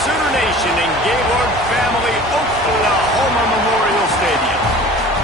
Sooner Nation in Gaylord Family Oklahoma Memorial Stadium.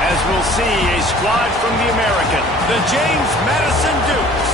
As we'll see, a squad from the American, the James Madison Dukes,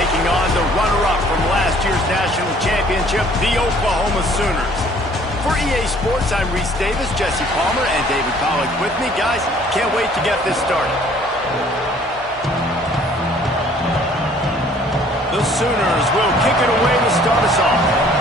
taking on the runner-up from last year's national championship, the Oklahoma Sooners. For EA Sports, I'm Reese Davis, Jesse Palmer, and David Pollock with me. Guys, can't wait to get this started. The Sooners will kick it away to start us off.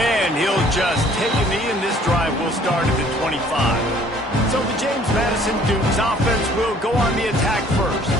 And he'll just take a knee, and this drive will start at the 25. So the James Madison Dukes offense will go on the attack first.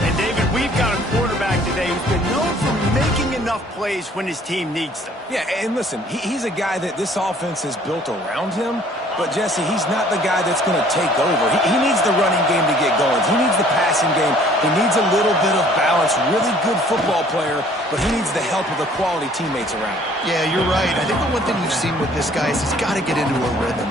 And David, we've got a quarterback today who's been known for making enough plays when his team needs them. Yeah, and listen, he's a guy that this offense is built around him. But, Jesse, he's not the guy that's going to take over. He needs the running game to get going. He needs the passing game. He needs a little bit of balance. Really good football player, but he needs the help of the quality teammates around. Yeah, you're right. I think the one thing we've seen with this guy is he's got to get into a rhythm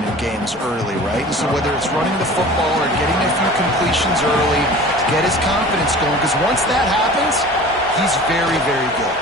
in games early, right? And so whether it's running the football or getting a few completions early to get his confidence going, because once that happens, he's very, very good.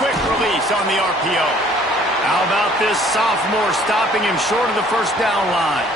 Quick release on the RPO. How about this sophomore stopping him short of the first down line?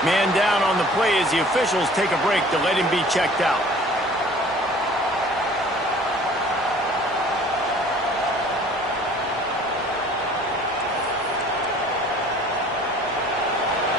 Man down on the play as the officials take a break to let him be checked out.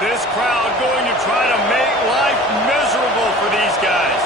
This crowd going to try to make life miserable for these guys.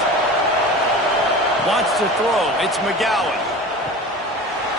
Wants to throw. It's McGowan.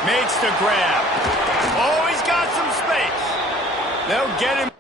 Makes the grab. Oh, he's got some space. They'll get him.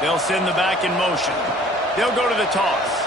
They'll send the back in motion. They'll go to the toss.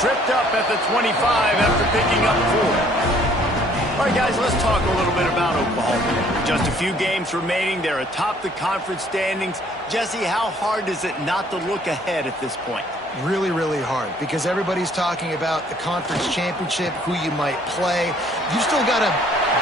Tripped up at the 25 after picking up 4. All right, guys, let's talk a little bit about Oklahoma. Just a few games remaining. They're atop the conference standings. Jesse, how hard is it not to look ahead at this point? Really, really hard, because everybody's talking about the conference championship, who you might play. You still got to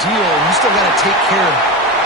deal, and you still got to take care of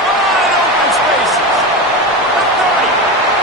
wide open spaces. The 30,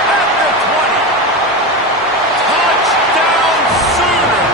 at the 20. Touchdown Sooner.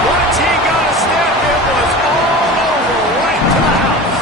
Once he got a step, it was all over, right to the house.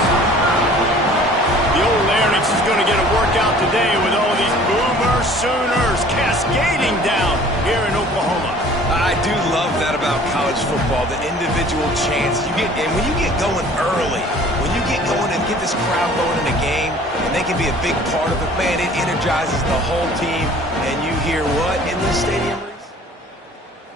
The old Larynx is going to get a workout today with all these Boomer Sooners cascading down here in Oklahoma. I do love that about college football, the individual chance you get. And when you get going early, when you get going and get this crowd going in a game, and they can be a big part of it, man, it energizes the whole team. And you hear what in this stadium, Reese?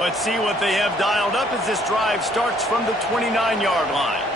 Let's see what they have dialed up as this drive starts from the 29-yard line.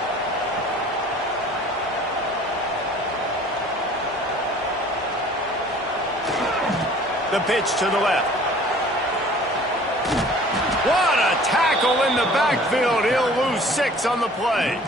The pitch to the left. What a tackle in the backfield. He'll lose 6 on the play.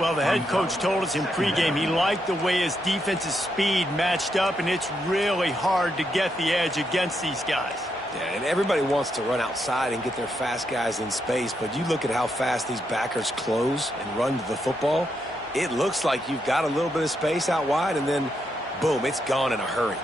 Well, the head coach told us in pregame he liked the way his defense's speed matched up, and it's really hard to get the edge against these guys. Yeah, and everybody wants to run outside and get their fast guys in space, but you look at how fast these backers close and run to the football. It looks like you've got a little bit of space out wide, and then, boom, it's gone in a hurry.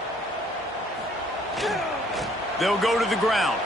They'll go to the ground.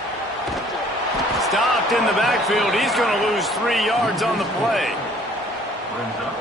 Stopped in the backfield. He's going to lose 3 yards on the play.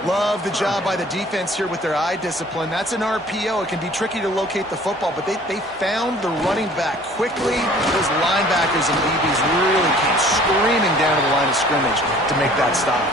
Love the job by the defense here with their eye discipline. That's an RPO. It can be tricky to locate the football, but they found the running back quickly. Those linebackers and DBs really came screaming down to the line of scrimmage to make that stop.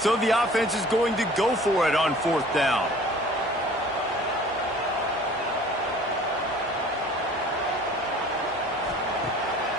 So the offense is going to go for it on 4th down.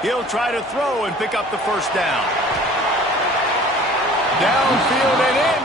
He'll try to throw and pick up the first down. Downfield and in.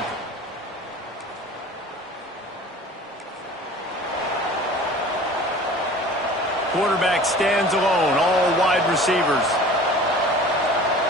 Quarterback stands alone, all wide receivers.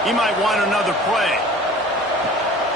He might want another play.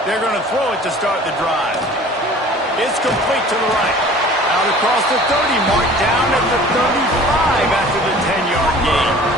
They're going to throw it to start the drive. It's complete to the right. Out across the 30, marked down at the 35 after the 10-yard gain.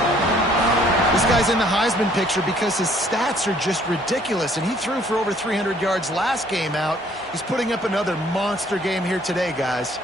This guy's in the Heisman picture because his stats are just ridiculous, and he threw for over 300 yards last game out. He's putting up another monster game here today, guys.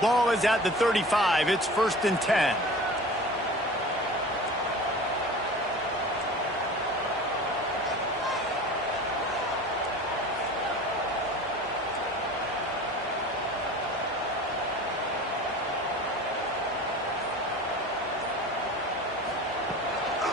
Ball is at the 35. It's 1st and 10.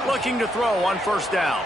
Looking to throw on 1st down.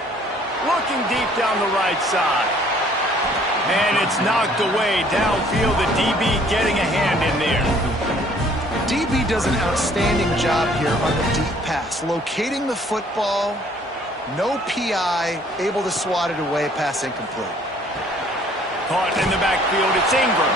Looking deep down the right side. And it's knocked away downfield. The DB getting a hand in there. DB does an outstanding job here on the deep pass. Locating the football, no PI, able to swat it away, pass incomplete. Caught in the backfield, it's Ingram.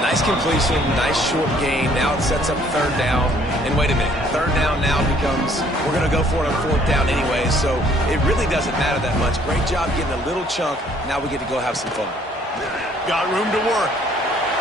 Nice completion, nice short gain. Now it sets up 3rd down. And wait a minute, 3rd down now becomes, we're going to go for it on 4th down anyway, so it really doesn't matter that much. Great job getting a little chunk. Now we get to go have some fun. Got room to work.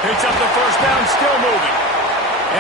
Picks up the 1st down, still moving.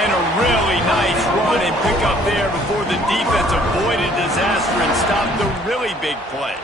And a really nice run and pick up there before the defense avoided disaster and stopped the really big play.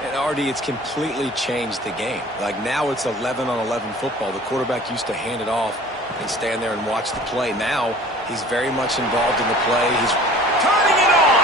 And RD, it's completely changed the game. Like now it's 11-on-11 football. The quarterback used to hand it off and stand there and watch the play. Now he's very much involved in the play. He's turning it on.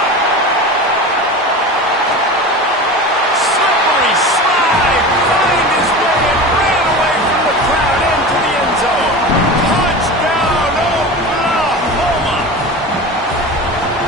Slippery slide. Find his way and ran away from the crowd into the end zone. Touchdown, Oklahoma.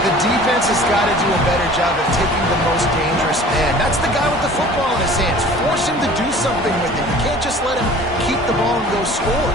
The defense has got to do a better job of taking the most dangerous man. That's the guy with the football in his hands. Force him to do something with it. You can't just let him keep the ball and go score.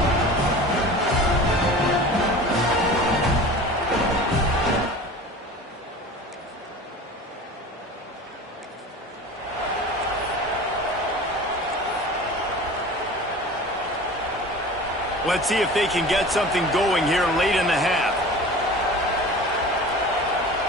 Let's see if they can get something going here late in the half.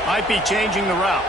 Might be changing the route.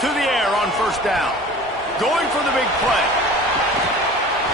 To the air on 1st down. Going for the big play.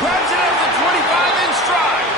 Grabs it at the 25 in stride.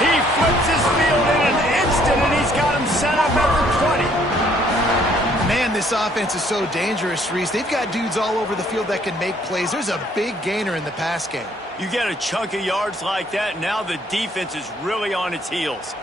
He flips his field in an instant, and he's got him set up at the 20. Man, this offense is so dangerous, Reese. They've got dudes all over the field that can make plays. There's a big gainer in the pass game. You get a chunk of yards like that, now the defense is really on its heels.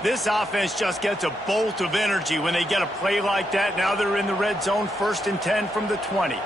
This offense just gets a bolt of energy when they get a play like that. Now they're in the red zone, 1st and 10 from the 20.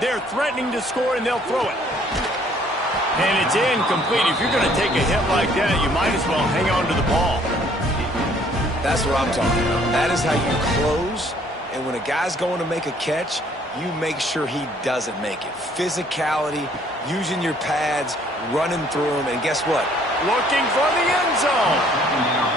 They're threatening to score, and they'll throw it. And it's incomplete. If you're going to take a hit like that, you might as well hang on to the ball. That's what I'm talking about. That is how you close, and when a guy's going to make a catch, you make sure he doesn't make it. Physicality, using your pads, running through them, and guess what? Looking for the end zone.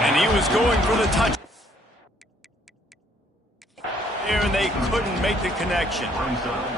And he was going for the touch. And they couldn't make the connection.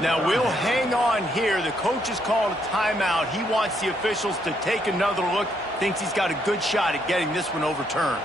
Now we'll hang on here. The coach has called a timeout. He wants the officials to take another look. Thinks he's got a good shot at getting this one overturned.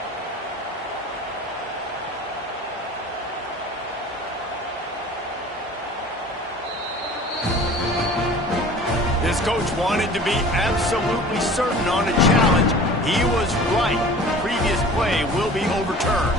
This coach wanted to be absolutely certain on a challenge. He was right. The previous play will be overturned.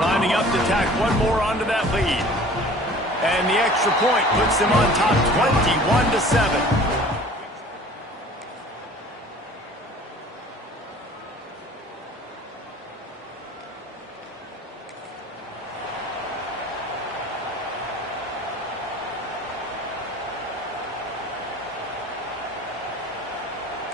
Lining up to tack one more onto that lead. And the extra point puts them on top 21-7.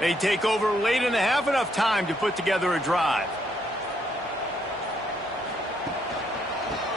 They take over late in the half, enough time to put together a drive.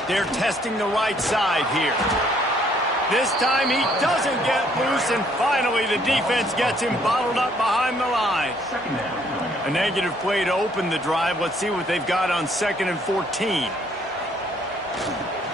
They're testing the right side here. This time he doesn't get loose, and finally the defense gets him bottled up behind the line. A negative play to open the drive. Let's see what they've got on 2nd and 14.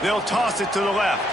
They'll toss it to the left.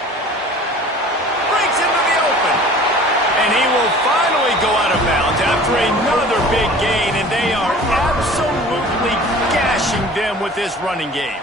Breaks into the open. And he will finally go out of bounds after another big gain, and they are absolutely gashing them with this running game.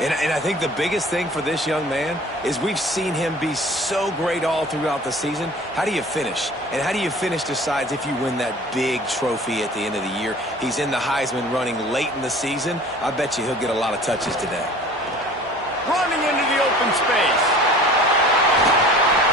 And I think the biggest thing for this young man is we've seen him be so great all throughout the season. How do you finish? And how do you finish decides if you win that big trophy at the end of the year. He's in the Heisman running late in the season. I bet you he'll get a lot of touches today. Running into the open space.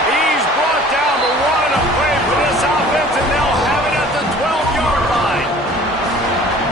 He's brought down, but what a play for this offense, and they'll have it at the 12-yard line.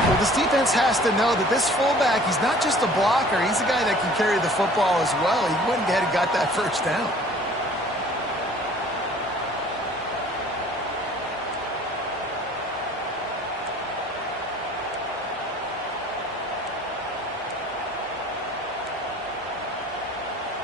Well, this defense has to know that this fullback, he's not just a blocker. He's a guy that can carry the football as well. He went ahead and got that first down.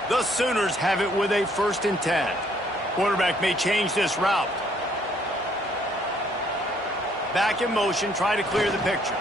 The Sooners have it with a 1st and 10. Quarterback may change this route. Back in motion, try to clear the picture.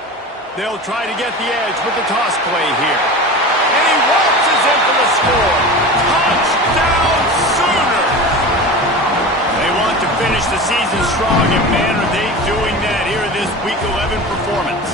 They'll try to get the edge with the toss play here. And he waltzes in for the score. Touchdown Sooners! They want to finish the season strong, and man, are they doing that here in this Week 11 performance.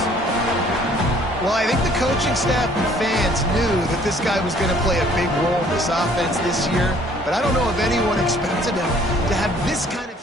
Well, I think the coaching staff and fans knew that this guy was going to play a big role in this offense this year, but I don't know if anyone expected him to have this kind of...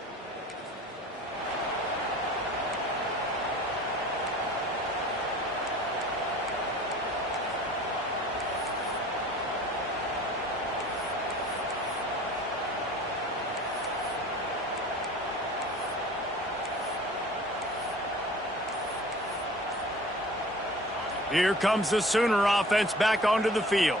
Here comes the Sooner offense back onto the field.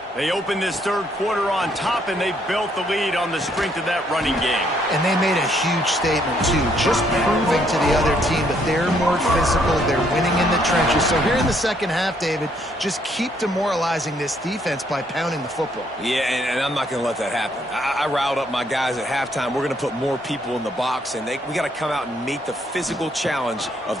They opened this 3rd quarter on top, and they built the lead on the strength of that running game. And they made a huge statement, too, just proving to the other team that they're more physical, they're winning in the trenches. So here in the second half, David, just keep demoralizing this defense by pounding the football. Yeah, and I'm not going to let that happen. I riled up my guys at halftime. We're going to put more people in the box, and we got to come out and meet the physical challenge of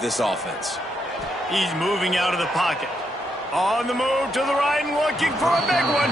this offense. He's moving out of the pocket. On the move to the right and looking for a big one.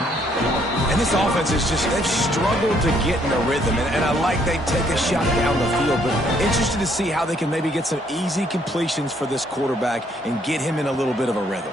And this offense is just, they've struggled to get in a rhythm. And I like they take a shot down the field, but interested to see how they can maybe get some easy completions for this quarterback and get him in a little bit of a rhythm.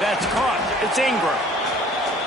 That's caught. It's Ingram.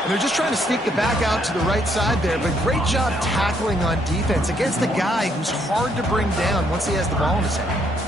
And they're just trying to sneak the back out to the right side there, but great job tackling on defense against a guy who's hard to bring down once he has the ball in his hand.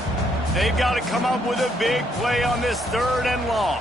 They've got to come up with a big play on this 3rd and long.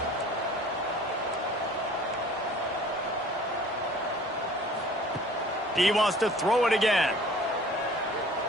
He wants to throw it again.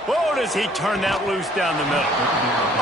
Whoa, does he turn that loose down the middle?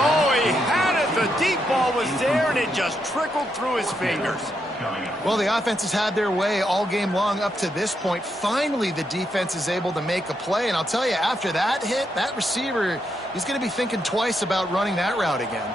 Oh, he had it. The deep ball was there, and it just trickled through his fingers. Well, the offense has had their way all game long up to this point. Finally, the defense is able to make a play. And I'll tell you, after that hit, that receiver, he's going to be thinking twice about running that route again.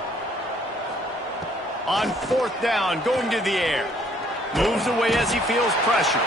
On 4th down, going to the air. Moves away as he feels pressure.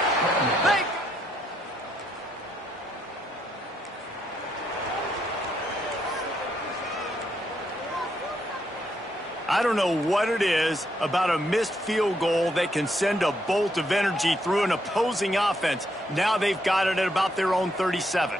I don't know what it is about a missed field goal that can send a bolt of energy through an opposing offense. Now they've got it at about their own 37.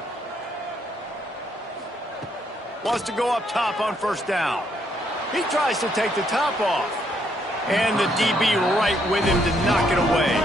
Wants to go up top on 1st down. He tries to take the top off. And the DB right with him to knock it away.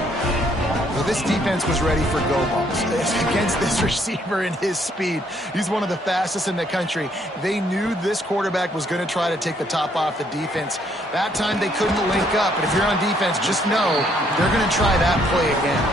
Well, this defense was ready for go balls against this receiver and his speed. He's one of the fastest in the country. They knew this quarterback was going to try to take the top off the defense. That time they couldn't link up, but if you're on defense, just know they're going to try that play again.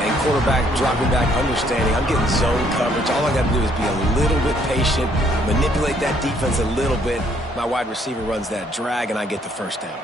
And quarterback dropping back, understanding, I'm getting zone coverage. All I got to do is be a little bit patient, manipulate that defense a little bit. My wide receiver runs that drag, and I get the 1st down.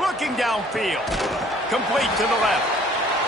Looking downfield. Complete to the left.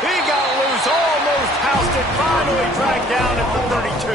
He got loose, almost housed it, finally dragged down at the 32.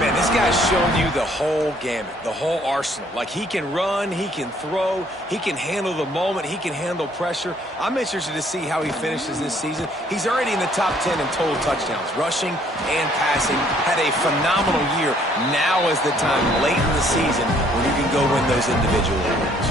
Man, this guy's shown you the whole gamut, the whole arsenal. Like, he can run, he can throw, he can handle the moment, he can handle pressure. I'm interested to see how he finishes this season. He's already in the top 10 in total touchdowns, rushing and passing. Had a phenomenal year. Now is the time, late in the season, when you can go win those individual awards.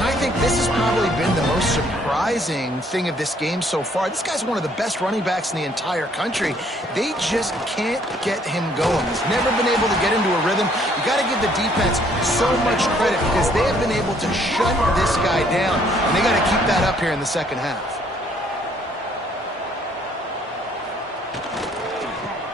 And I think this has probably been the most surprising thing of this game so far. This guy's one of the best running backs in the entire country. They just can't get him going. He's never been able to get into a rhythm. You got to give the defense so much credit because they have been able to shut this guy down, and they got to keep that up here in the second half.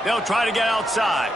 They'll try to get outside.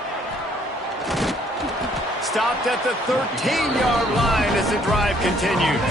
Stopped at the 13-yard line as the drive continues.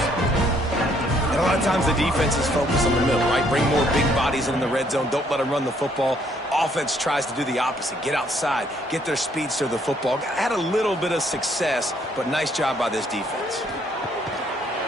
And a lot of times the defense is focused on the middle, right? Bring more big bodies in the red zone. Don't let them run the football. Offense tries to do the opposite. Get outside. Get their speeds to the football. Had a little bit of success, but nice job by this defense.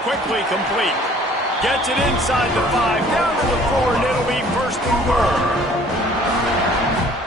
Quickly complete. Gets it inside the 5, down to the 4, and it'll be first and goal.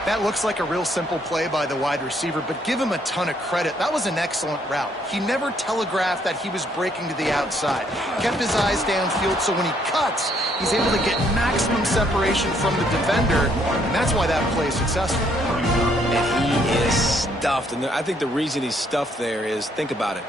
That looks like a real simple play by the wide receiver, but give him a ton of credit. That was an excellent route. He never telegraphed that he was breaking to the outside. Kept his eyes downfield, so when he cuts, he's able to get maximum separation from the defender, and that's why that play is successful. And he is stuffed, and I think the reason he's stuffed there is, think about it.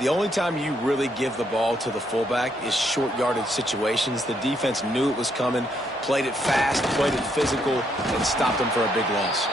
The only time you really give the ball to the fullback is short yardage situations. The defense knew it was coming, played it fast, played it physical, and stopped him for a big loss.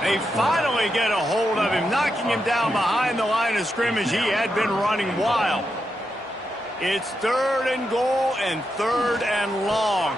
They finally get a hold of him, knocking him down behind the line of scrimmage. He had been running wild. It's 3rd and goal and 3rd and long.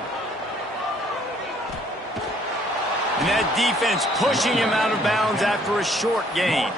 And that defense pushing him out of bounds after a short gain.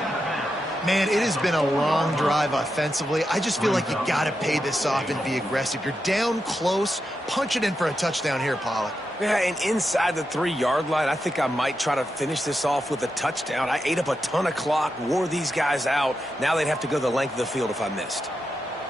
Man, it has been a long drive offensively. I just feel like you got to pay this off and be aggressive. You're down close. Punch it in for a touchdown here, Pollack. Yeah, and inside the 3-yard line, I think I might try to finish this off with a touchdown. I ate up a ton of clock, wore these guys out. Now they'd have to go the length of the field if I missed.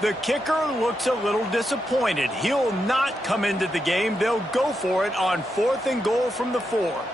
The kicker looks a little disappointed. He'll not come into the game. They'll go for it on 4th and goal from the 4.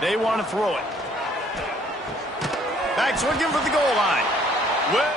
They want to throw it. Back's looking for the goal line. Well,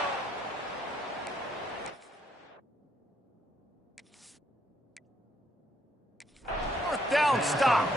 fourth down stop.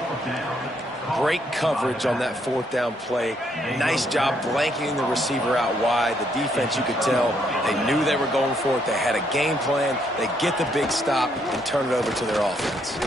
Great coverage on that 4th down play. Nice job blanketing the receiver out wide. The defense, you could tell, they knew they were going for it. They had a game plan. They get the big stop and turn it over to their offense.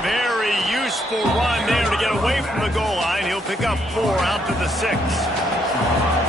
Very useful run there to get away from the goal line. He'll pick up 4 out to the 6.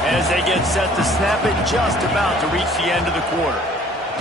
As they get set to snap it, just about to reach the end of the quarter.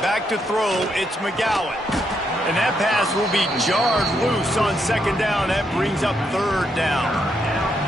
Back to throw, it's McGowan. And that pass will be jarred loose on 2nd down. That brings up 3rd down.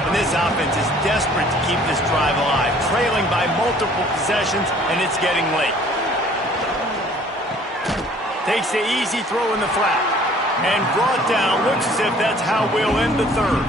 And this offense is desperate to keep this drive alive, trailing by multiple possessions, and it's getting late. Takes the easy throw in the flat. And brought down, looks as if that's how we'll end the 3rd.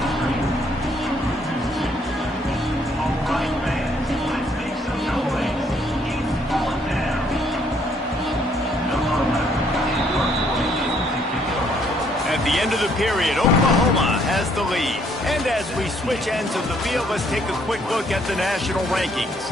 At the end of the period, Oklahoma has the lead. And as we switch ends of the field, let's take a quick look at the national rankings.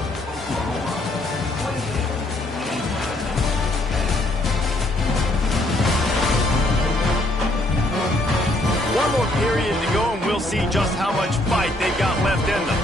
One more period to go, and we'll see just how much fight they've got left in them.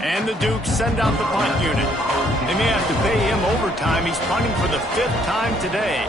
And the Dukes send out the punt unit. They may have to pay him overtime. He's punting for the 5th time today.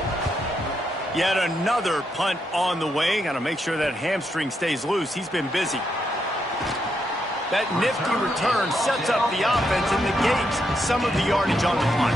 Yet another punt on the way. Got to make sure that hamstring stays loose. He's been busy. That nifty return sets up the offense and negates some of the yardage on the punt.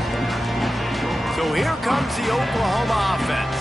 So here comes the Oklahoma offense.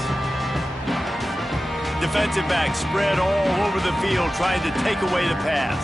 Defensive back spread all over the field trying to take away the pass.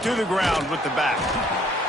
To the ground with the back.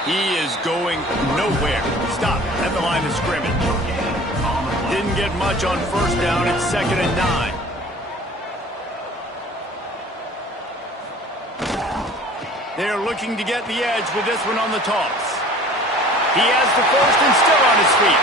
He is going nowhere. Stop at the line of scrimmage. Didn't get much on 1st down. It's 2nd and 9. They're looking to get the edge with this one on the toss. He has the 1st and still on his feet.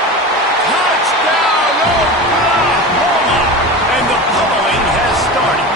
Touchdown, Oklahoma! And the pummeling has started.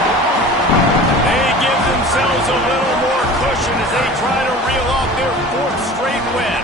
They give themselves a little more cushion as they try to reel off their 4th straight win.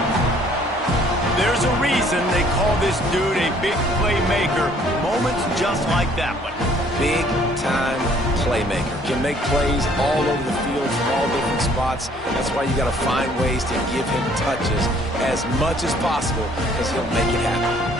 There's a reason they call this dude a big playmaker. Moments just like that one. Big-time playmaker. Can make plays all over the field from all different spots. spots. That's why you got to find ways to give him touches as much as possible because he'll make it happen.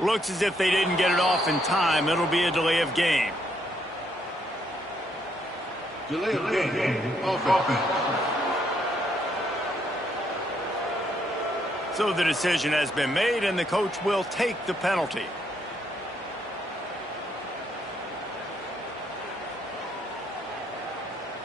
Looks as if they didn't get it off in time. It'll be a delay of game. Delay of game. Offense. So the decision has been made, and the coach will take the penalty.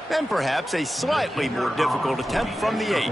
And perhaps a slightly more difficult attempt from the 8.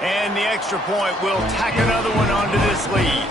And the extra point will tack another one onto this lead.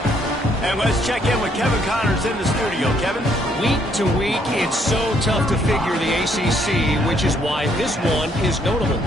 And let's check in with Kevin Connors in the studio. Kevin? Week to week, it's so tough to figure the ACC, which is why this one is notable.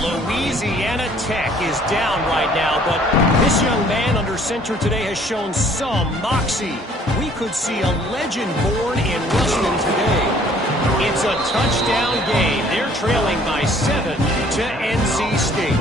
Louisiana Tech is down right now, but this young man under center today has shown some moxie. We could see a legend born in Ruston today. It's a touchdown game. They're trailing by 7 to NC State.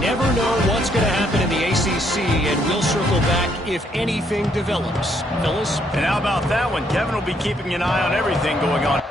Never know what's going to happen in the ACC, and we'll circle back if anything develops. Fellas? And how about that one? Kevin will be keeping an eye on everything going on.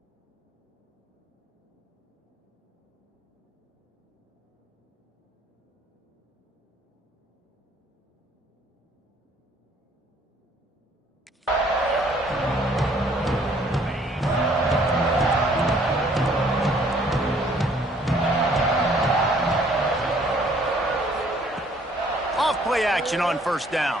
Play action on first down.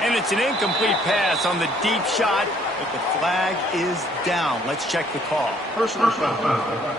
And it's an incomplete pass on the deep shot, but the flag is down. Let's check the call. Personal foul.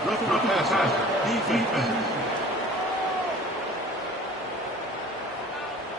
Roughing the passer. Defense.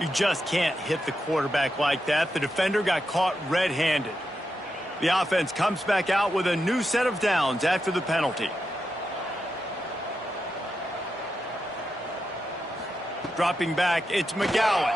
You just can't hit the quarterback like that. The defender got caught red-handed. The offense comes back out with a new set of downs after the penalty. Dropping back, it's McGowan.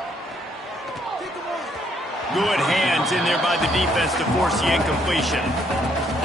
Good hands in there by the defense to force the incompletion.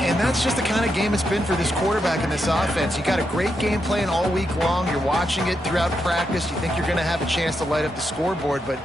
And that's just the kind of game it's been for this quarterback in this offense. You got a great game plan all week long. You're watching it throughout practice. You think you're going to have a chance to light up the scoreboard, but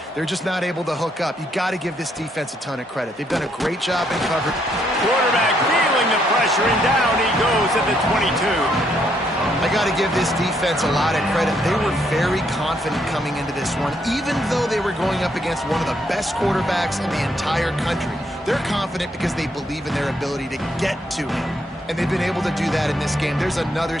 they're just not able to hook up. You got to give this defense a ton of credit. They've done a great job in coverage. Quarterback feeling the pressure, and down he goes at the 22. I got to give this defense a lot of credit. They were very confident coming into this one, even though they were going up against one of the best quarterbacks in the entire country. They're confident because they believe in their ability to get to him, and they've been able to do that in this game. There's another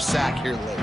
sack here late.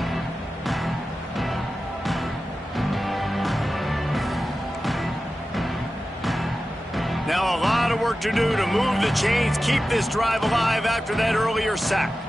Now a lot of work to do to move the chains, keep this drive alive after that earlier sack.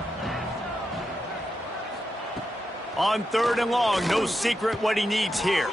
On 3rd and long, no secret what he needs here.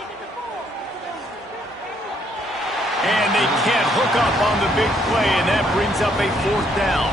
And they can't hook up on the big play, and that brings up a 4th down.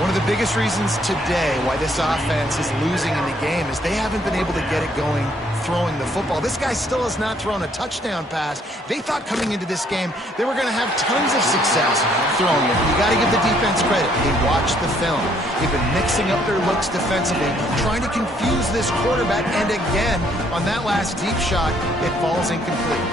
One of the biggest reasons today why this offense is losing in the game is they haven't been able to get it going throwing the football. This guy still has not thrown a touchdown pass. They thought coming into this game they were going to have tons of success throwing it. You got to give the defense credit. They watched the film. They've been mixing up their looks defensively, trying to confuse this quarterback, and again, on that last deep shot, it falls incomplete.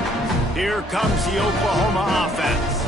Here comes the Oklahoma offense.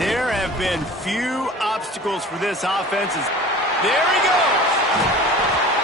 There have been few obstacles for this offense. There he goes.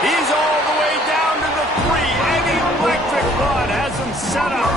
He's all the way down to the 3, and electric run has him set up.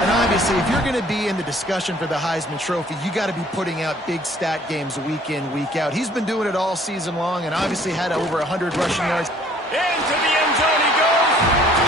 And obviously, if you're going to be in the discussion for the Heisman Trophy, you got to be putting out big stat games week in, week out. He's been doing it all season long and obviously had over 100 rushing yards. Into the end zone he goes.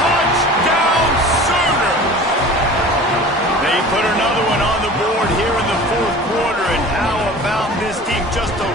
Touchdown Sooners. They put another one on the board here in the 4th quarter, and how about this team just a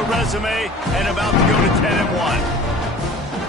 the resume and about to go to 10-1.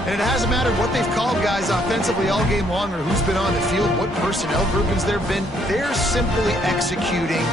And it hasn't mattered what they've called guys offensively all game long or who's been on the field, what personnel groupings there have been. They're simply executing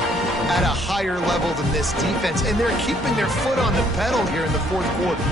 at a higher level than this defense, and they're keeping their foot on the pedal here in the fourth quarter.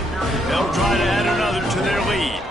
They'll try to add another to their lead.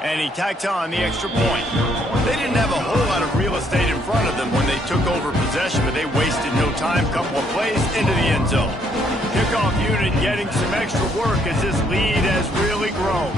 And he tacked on the extra point. They didn't have a whole lot of real estate in front of them when they took over possession, but they wasted no time. Couple of plays into the end zone. Kickoff unit getting some extra work as this lead has really grown.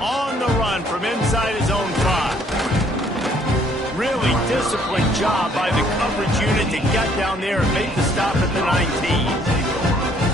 On the run from inside his own 5. Really disciplined job by the coverage unit to get down there and make the stop at the 19.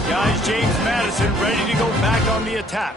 Guys, James Madison ready to go back on the attack.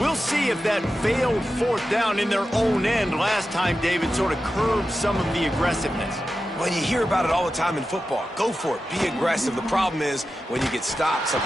We'll see if that failed fourth down in their own end last time, David, sort of curbed some of the aggressiveness. Well, you hear about it all the time in football. Go for it. Be aggressive. The problem is when you get stopped. And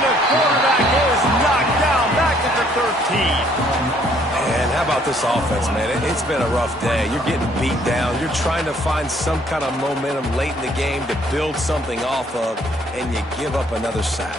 the quarterback is knocked down back at the 13. And how about this offense, man? It's been a rough day. You're getting beat down. You're trying to find some kind of momentum late in the game to build something off of, and you give up another sack.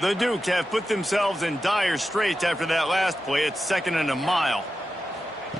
The Duke have put themselves in dire straits after that last play. It's 2nd and a mile.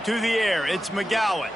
To the air, it's McGowan.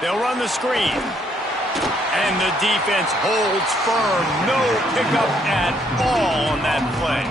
They'll run the screen. And the defense holds firm. No pickup at all on that play.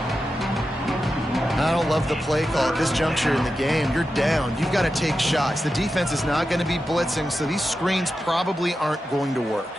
I don't love the play call at this juncture in the game. You're down. You've got to take shots. The defense is not going to be blitzing, so these screens probably aren't going to work.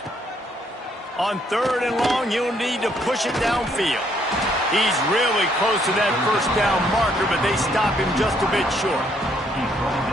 On 3rd and long, you'll need to push it downfield. He's really close to that first down marker, but they stop him just a bit short.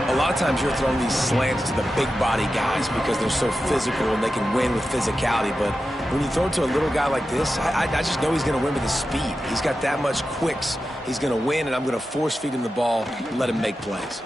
A lot of times you're throwing these slants to the big body guys because they're so physical and they can win with physicality. But when you throw it to a little guy like this, I just know he's going to win with his speed. He's got that much quicks. He's going to win, and I'm going to force feed him the ball and let him make plays.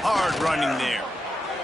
Hard running there.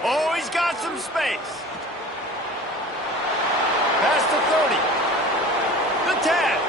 Oh, he's got some space. Past the 30. The 10.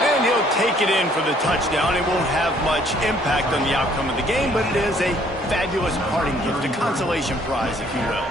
And he'll take it in for the touchdown. It won't have much impact on the outcome of the game, but it is a fabulous parting gift, a consolation prize, if you will.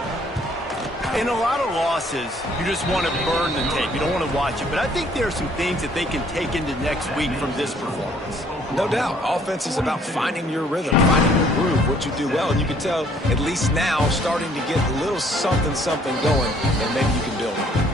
In a lot of losses, you just want to burn the tape. You don't want to watch it. But I think there are some things that they can take into next week from this performance. No doubt. Offense is about finding your rhythm, finding your groove, what you do well. And you can tell, at least now, starting to get a little something going, and maybe you can build it.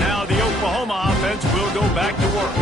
Now the Oklahoma offense will go back to work.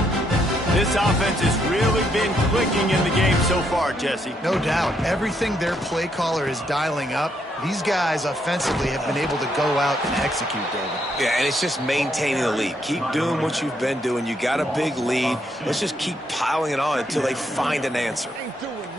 This offense has really been clicking in the game so far, Jesse. No doubt. Everything their play caller is dialing up, these guys offensively have been able to go out and execute, David. Yeah, and it's just maintaining the lead. Keep doing what you've been doing. You got a big lead. Let's just keep piling it on until they find an answer.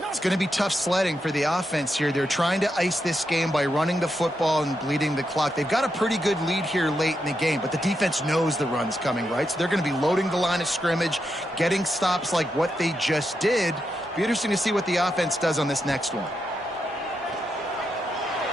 It's going to be tough sledding for the offense here. They're trying to ice this game by running the football and bleeding the clock. They've got a pretty good lead here late in the game, but the defense knows the run's coming, right? So they're going to be loading the line of scrimmage, getting stops like what they just did. Be interesting to see what the offense does on this next one.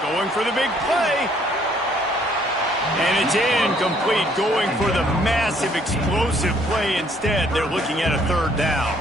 Going for the big play. And it's incomplete. Going for the massive, explosive play instead. They're looking at a 3rd down.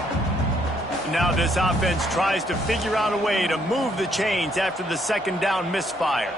Now this offense tries to figure out a way to move the chains after the 2nd down misfire.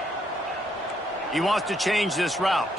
He wants to change this route.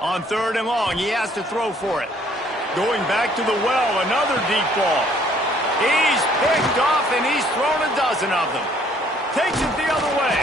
On 3rd and long, he has to throw for it. Going back to the well, another deep ball. He's picked off, and he's thrown a dozen of them. Takes it the other way.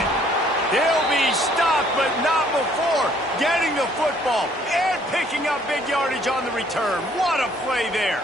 He'll be stopped, but not before getting the football and picking up big yardage on the return. What a play there.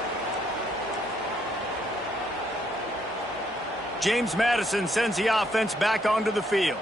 James Madison sends the offense back onto the field.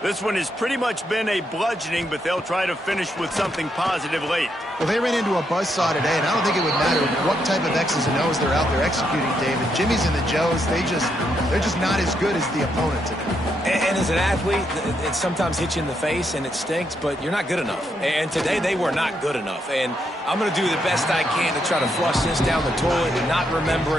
This one has pretty much been a bludgeoning, but they'll try to finish with something positive late. Well, they ran into a buzzsaw today, and I don't think it would matter what type of X's and O's they're out there executing, David. Jimmy's and the Joes, they're just not as good as the opponent today. And as an athlete, it sometimes hits you in the face, and it stinks, but you're not good enough. And today, they were not good enough. And I'm going to do the best I can to try to flush this down the toilet and not remember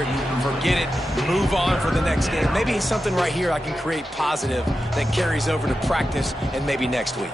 it, forget it, move on for the next game. Maybe it's something right here I can create positive that carries over to practice and maybe next week.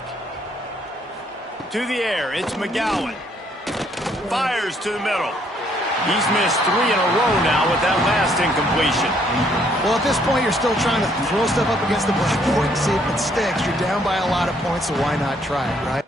To the air, it's McGowan. Fires to the middle. He's missed 3 in a row now with that last incompletion. Well, at this point, you're still trying to throw stuff up against the blackboard and see if it sticks. You're down by a lot of points, so why not try it, right?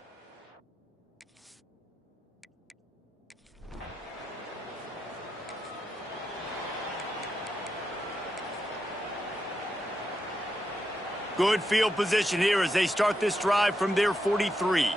Good field position here as they start this drive from their 43.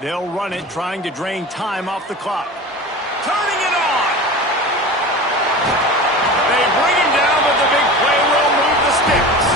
They'll run it, trying to drain time off the clock. Turning it on! They bring him down, but the big play will move the sticks.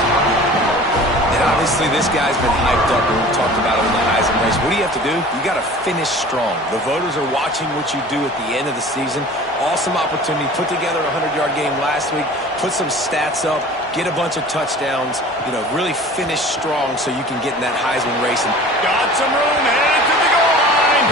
And obviously, this guy's been hyped up, and we've talked about it in the Heisman race. What do you have to do? You got to finish strong. The voters are watching what you do at the end of the season. Awesome opportunity. Put together a 100-yard game last week. Put some stats up. Get a bunch of touchdowns. You know, really finish strong so you can get in that Heisman race. And got some room, headed to the goal line.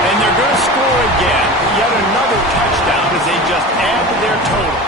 And they're going to score again. Yet another touchdown as they just add to their total.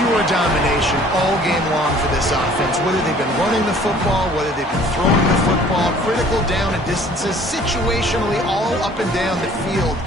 Pure domination all game long for this offense. Whether they've been running the football, whether they've been throwing the football, critical down and distances, situationally all up and down the field.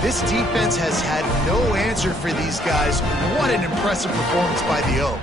This defense has had no answer for these guys. What an impressive performance by the O.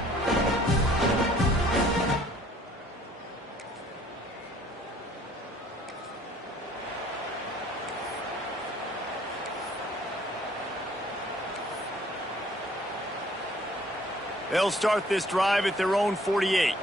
They'll start this drive at their own 48.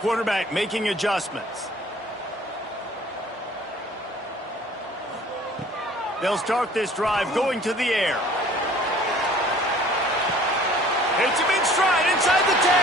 Quarterback making adjustments. They'll start this drive going to the air. Hits him in stride inside the 10.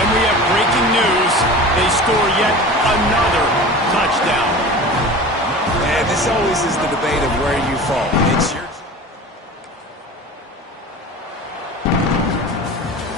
And we have breaking news. They score yet another touchdown. And this always is the debate of where you fall. It's your...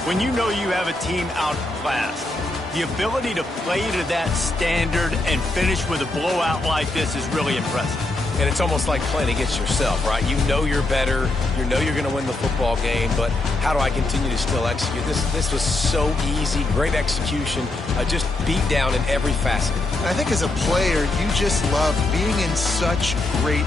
When you know you have a team outclassed, the ability to play to that standard and finish with a blowout like this is really impressive. And it's almost like playing against yourself, right? You know you're better. You know you're going to win the football game, but how do I continue to still execute? This was so easy, great execution, just beat down in every facet. And I think as a player, you just love being in such great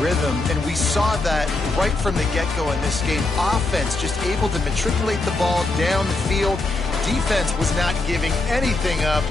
rhythm, and we saw that right from the get-go in this game. Offense just able to matriculate the ball down the field. Defense was not giving anything up.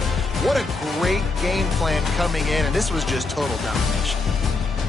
What a great game plan coming in, and this was just total domination.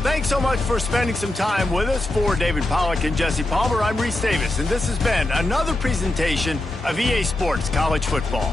Thanks so much for spending some time with us. For David Pollack and Jesse Palmer, I'm Reese Davis, and this has been another presentation of EA Sports College Football.